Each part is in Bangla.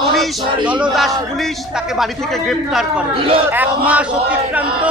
পুলিশ, দলদাস পুলিশ তাকে বাড়ি থেকে গ্রেপ্তার করে। 1 মাস অতিক্রান্ত,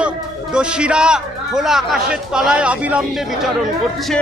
দোষীরা খোলা আকাশের তলায় অবিলম্বে বিচরণ করছে,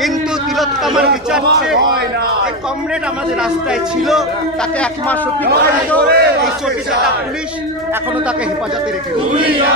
কিন্তু তিলোত্তমার বিচার চেয়ে যে কমরেড আমাদের রাস্তায় ছিল তাকে 1 মাস অতিক্রান্ত, এই চটিচাটা পুলিশ এখনো তাকে হেফাজতে রেখে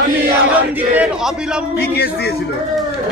চিরঞ্জিতের অবিলম্বে কেস দিয়েছিল,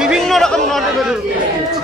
বিভিন্ন রকম নরবেদর কেস দিয়েছে,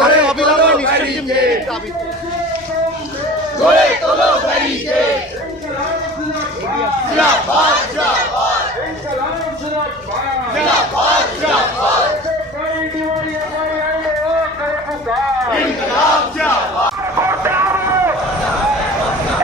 তাকে অবিলম্বে নিশ্চিত মুক্তির দাবিতে।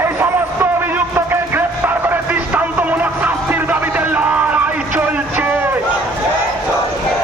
এই সমস্ত অভিযুক্তকে গ্রেপ্তার করে দৃষ্টান্তমূলক শাস্তির দাবিতে লড়াই চলছে,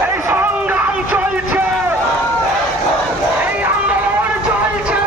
এই সংগ্রাম চলছে, এই আন্দোলন চলছে,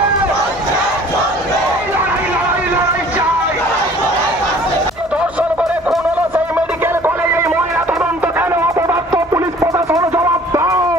এই লড়াই লড়াই লড়াই চাই। ধর্ষণ করে খুন হলো সেই মেডিকেল কলেজ, এই মহিলা তদন্ত কেন? অপদার্থ পুলিশ প্রশাসন জবাব দাও।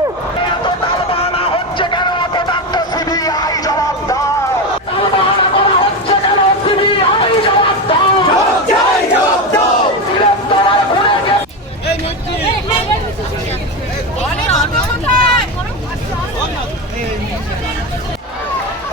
এত তালবাহানা হচ্ছে কেন? অপদার্থ সিবিআই জবাব দাও। তালবাহানা করা হচ্ছে কেন? সিবিআই জবাব দাও। তিলোত্তমার খুনে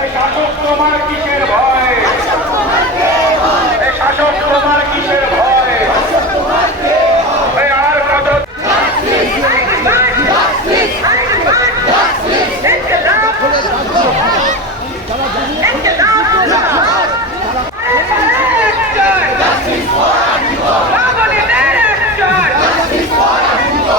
এই শাসক তোমার কিসের ভয়? এই শাসক তোমার কিসের ভয়? এই আর কত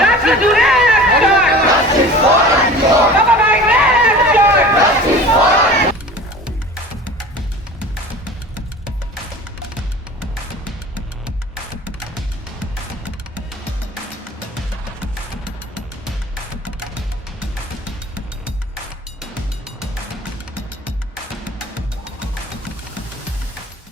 Let's do that!